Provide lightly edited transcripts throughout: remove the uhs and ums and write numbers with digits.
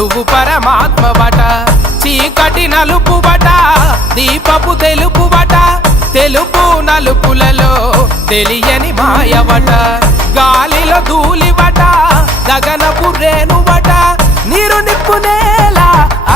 నువ్వు పరమాత్మవట చీకటి నలుపువట దీపపు తెలుపువట తెలుపు నలుపులలో తెలియని మాయవట గాలిలో ధూళివట గగనపు రేణువట నీరు నిప్పు నేల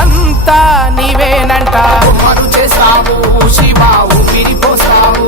అంతా నీవేనంట మరు చేస్తావు శివ ఊపిరిపోస్తావు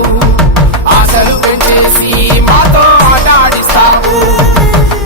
ఆశలు పెంచేసి మాతో ఆట ఆడిస్తావు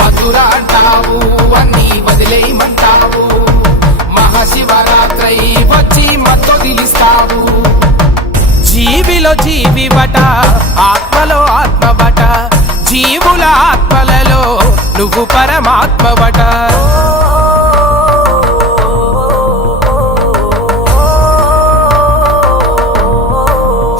మధుర అంటావు అన్నీ వదిలేయమంటావు మహాశివరాత్రై వచ్చి మత్తు దిలిస్తావు జీవిలో జీవివట ఆత్మలో ఆత్మవట జీవుల ఆత్మలలో నువ్వు పరమాత్మవట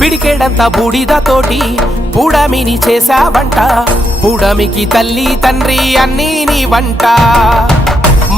పిడికేడంత బూడిదతోటి పూడమిని చేశావంట పూడమికి తల్లి తండ్రి అన్నీ నీ వంట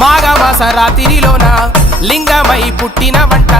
మాఘమాస రాత్రిలోన లింగమై పుట్టినవంట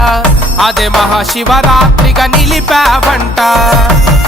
అదే మహాశివరాత్రిగా నిలిపావంట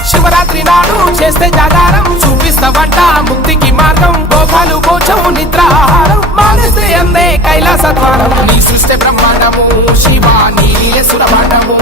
శివరాత్రి నాడు చేస్తే జాగారం చూపిస్తావంట ముక్తికి మార్గం గోపాలు గోచం నిద్రాహారం మానేస్తే అందే కైలాసద్వారం నీ సృష్టి బ్రహ్మాండము శివ నీలే సురభాండము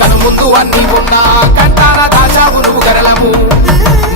కను ముందు అన్ని ఉన్నా కంటాన దాచావు నువ్వు గరళము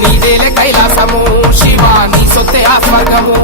నీదేలే కైలాసము శివ నీ సొత్తే ఆ స్వర్గము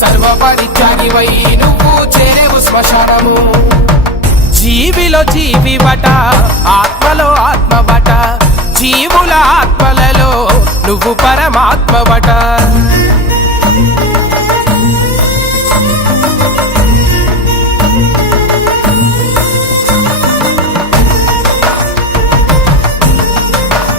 సర్వ పరిత్యాగివై నువ్వు చేరేవు శ్మశానము జీవిలో జీవివట ఆత్మలో ఆత్మవట జీవుల ఆత్మలలో నువ్వు పరమాత్మవట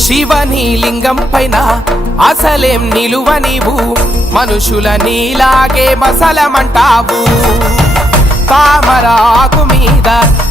శివని లింగం పైన అసలేం నిలువ నీవు మనుషుల నీలాగే మసలమంటావు తామరాకు మీద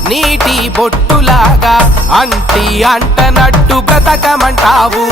నీటి బొట్టులాగా అంటి అంటనట్టు బ్రతకమంటావు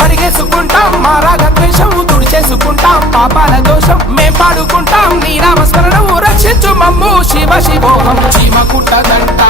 కడిగేసుకుంటాం మా రాగద్వేషం తుడిచేసుకుంటాం పాపాల దోషం మేం పాడుకుంటాం నీ నామస్మరణము రక్షించు మమ్ము శివ శివోహం చీమ కుట్టదంట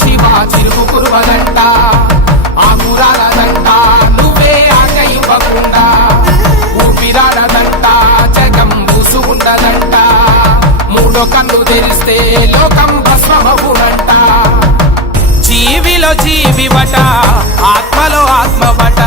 శివ చిరుగు కురువదంట ఆకురాలదంట నువ్వే ఆజ్ఞ ఇవ్వకుండా ఊపిరాడదంట జగం పూసుకుంటదంట మూడో కన్ను తెరిస్తే లోకం భస్మమవునంట జీవిలో జీవివట ఆత్మలో ఆత్మవట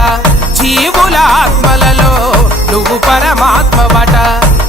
జీవుల ఆత్మలలో నువ్వు పరమాత్మవట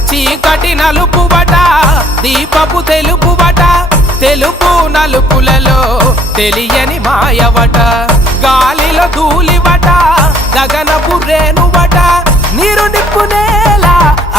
చీకటి నలుపువట దీపపు తెలుపువట తెలుపు నలుపులలో తెలియని మాయవట గాలిలో ధూళివట గగనపు రేణువట నీరు నిప్పు నేల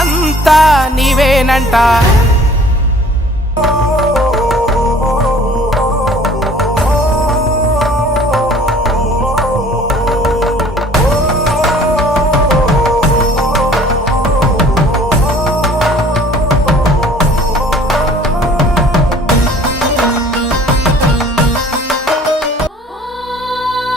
అంతా నీవేనంట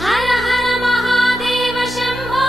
హర హర మహాదేవ శంభో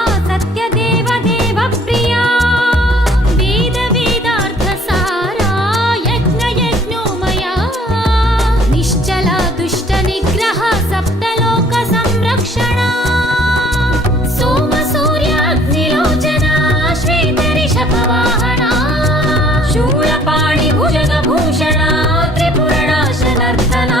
భూషణా త్రిపురనాశనర్దనా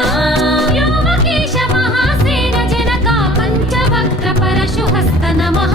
వ్యోమకేశ మహాసేన జనకా పంచవక్ర పరశుహస్త నమః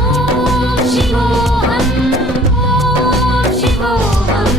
ఓం శివోహం ఓం శివోహం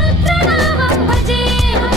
రుద్రనామం భజేహం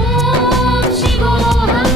ఓం శివోహం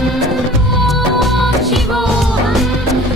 ఓం శివోహం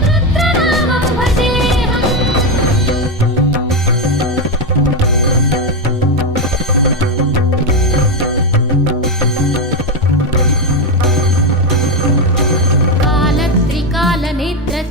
రుద్రనామం భజేహం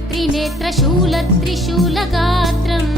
त्रिनेत्रशूलत्रिशूलगात्रम्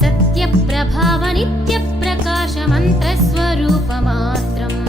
सत्यप्रभावनित्यप्रकाशमन्तस्वरूपमात्रम्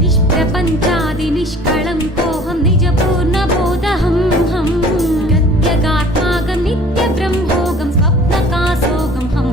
निष्प्रपञ्चादिनिष्कळङ्कोऽहं निजपूर्णबोधहं हं प्रत्यगात्मागं नित्यब्रह्मोगं स्वप्नकासोगं हं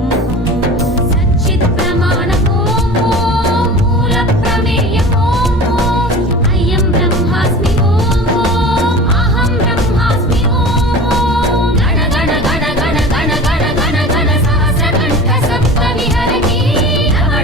सच्चित्प्रमाणम् ॐ मूलप्रमेयम् अयं ब्रह्मास्मि ॐ अहं ब्रह्मास्मि ॐ गण गण गण गण गण गण गण गण सहस्रकण्ठ सप्तविहरति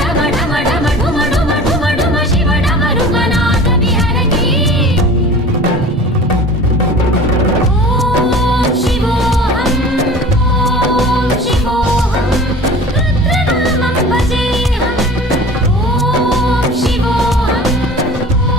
डम डम डम डम डुम डुम डुम डुम शिव डमरुगनाथ विहरति ॐ शिवोऽहं ॐ शिवोऽहं रुद्रनामं भजेऽहं ॐ शिवोऽहं ॐ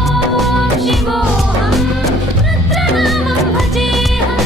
शिवोऽहं रुद्रनामं भजेऽहं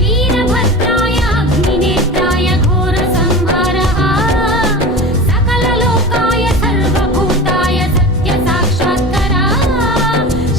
वीरभद्राय अग्निनेत्राय घोरसंहारः सकललोकाय सर्वभूताय सत्यसाक्षात्करा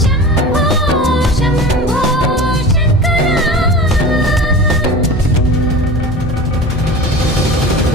शम्भो शम्भो शङ्करा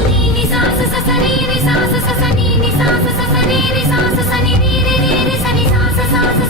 नी सा स स स नी नी सा स स स नी नी सा स स स नी नी सा स स नी नी नी नी नी स नी सा स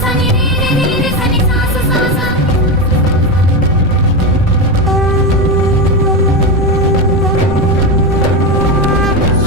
स नी नी नी नी नी स नी सा स स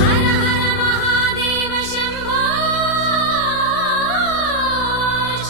हर हर महादेव शम्भो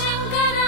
शङ्करा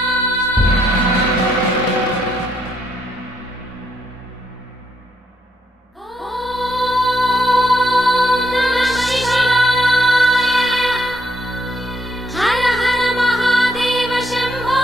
हर हर महादेव शम्भो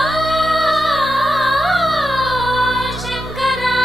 शङ्करा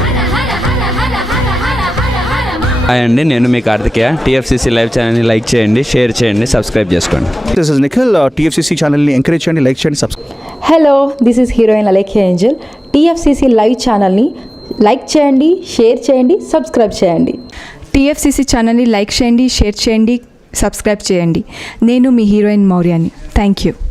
हर हर हर हर हर हर हर हर महा హాయ్ అండి, నేను మీ కార్తికేయ. టీఎఫ్సీసీ లైవ్ ఛానల్ని లైక్ చేయండి, షేర్ చేయండి, సబ్స్క్రైబ్ చేసుకోండి. This is Nikhil. టీఎఫ్సీసీ ఛానల్ని ఎంకరేజ్ చేయండి, లైక్ చేయండి, subscribe. Hello, this is heroine Alekhya Angel. TFCC live ఛానల్ని లైక్ చేయండి, షేర్ చేయండి, సబ్స్క్రైబ్ చేయండి. టీఎఫ్సీసీ ఛానల్ని లైక్ చేయండి, షేర్ చేయండి, సబ్స్క్రైబ్ చేయండి. నేను మీ heroine Mouryani. Thank you.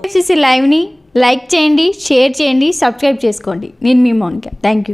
TFCC లైవ్ని లైక్ చేయండి, షేర్ చేయండి, సబ్స్క్రైబ్ చేసుకోండి. నేను మీ మౌనిక. Thank you.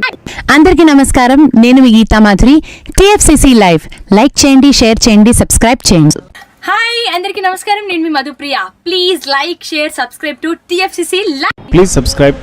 అందరికీ నమస్కారం, నేను మీ Geetha Madhuri. TFCC live like చేయండి, షేర్ చేయండి, సబ్స్క్రైబ్ చేయండి. హాయ్ అందరికీ నమస్కారం, నేను మీ Madhupriya. Please like share subscribe to TFCC live. Please subscribe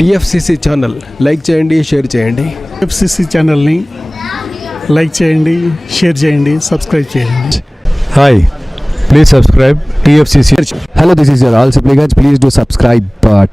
TFCC channel. Like చేయండి, షేర్ చేయండి. టీఎఫ్సీసీ ఛానల్ని లైక్ చేయండి, షేర్ చేయండి, సబ్స్క్రైబ్ చేయండి. Hi, please subscribe TFCC. Hello, this is your all Sipligunj. Please do subscribe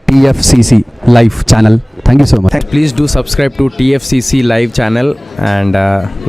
TFCC live channel. Thank you so much. Please do subscribe to TFCC live channel and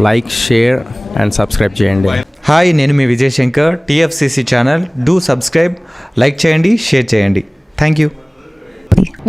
like, share and subscribe చేయండి. Hi, నేను మీ Vijay Shankar. TFCC channel do subscribe, like చేయండి, share చేయండి. Thank you.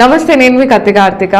నమస్తే, నేను మీ Karthika.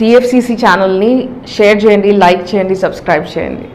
TFCC ఛానల్ని share చేయండి, లైక్ చేయండి, సబ్స్క్రైబ్ చేయండి.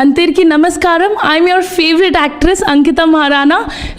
అందరికీ నమస్కారం. I'm your favourite actress Ankita Maharana.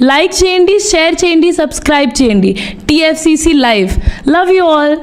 Like చేయండి, షేర్ చేయండి, సబ్స్క్రైబ్ చేయండి. TFCC live. Love you all.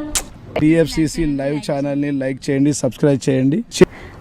TFCC live ఛానల్ని లైక్ చేయండి, సబ్స్క్రైబ్ చేయండి.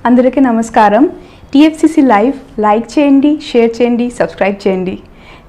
అందరికీ నమస్కారం. టీఎఫ్సీసీ లైవ్ లైక్ చేయండి, షేర్ చేయండి, సబ్స్క్రైబ్ చేయండి.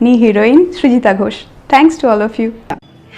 నీ heroine Srujitha Ghosh. Thanks to all of you.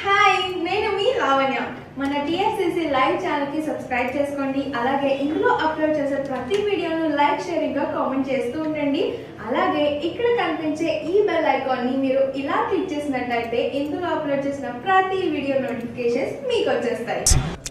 Hi, నేను మీ లావణ్య. మన టీఎఫ్సీసీ లైవ్ ఛానల్కి సబ్స్క్రైబ్ చేసుకోండి. అలాగే ఇందులో అప్లోడ్ చేసే ప్రతి వీడియోను లైక్, షేరింగ్గా కామెంట్ చేస్తూ ఉండండి. అలాగే ఇక్కడ కనిపించే ఈ బెల్ ఐకాన్ని మీరు ఇలా క్లిక్ చేసినట్లయితే ఇందులో అప్లోడ్ చేసిన ప్రతి వీడియో నోటిఫికేషన్స్ మీకు వచ్చేస్తాయి.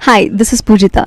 Hi, this is Poojitha.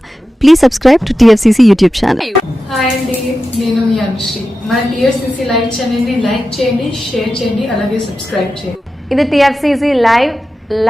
Please subscribe to TFCC YouTube channel. Hi అండి, నేను మీ అనుశ్రీ. మన TFCC లైవ్ ఛానల్ని లైక్ చేయండి, షేర్ చేయండి, అలాగే సబ్స్క్రైబ్ చేయండి. ఇది TFCC live.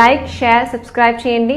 Like, share, subscribe చేయండి.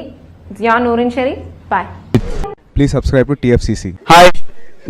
జియా Noorin Shereef. Bye. Please subscribe to TFCC. Hi,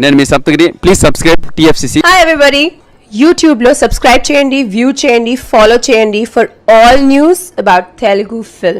నేను మీ Saptagiri. Please subscribe TFCC. Hi everybody, యూట్యూబ్లో సబ్స్క్రైబ్ చేయండి, వ్యూ చేయండి, ఫాలో చేయండి for all news about Telugu film.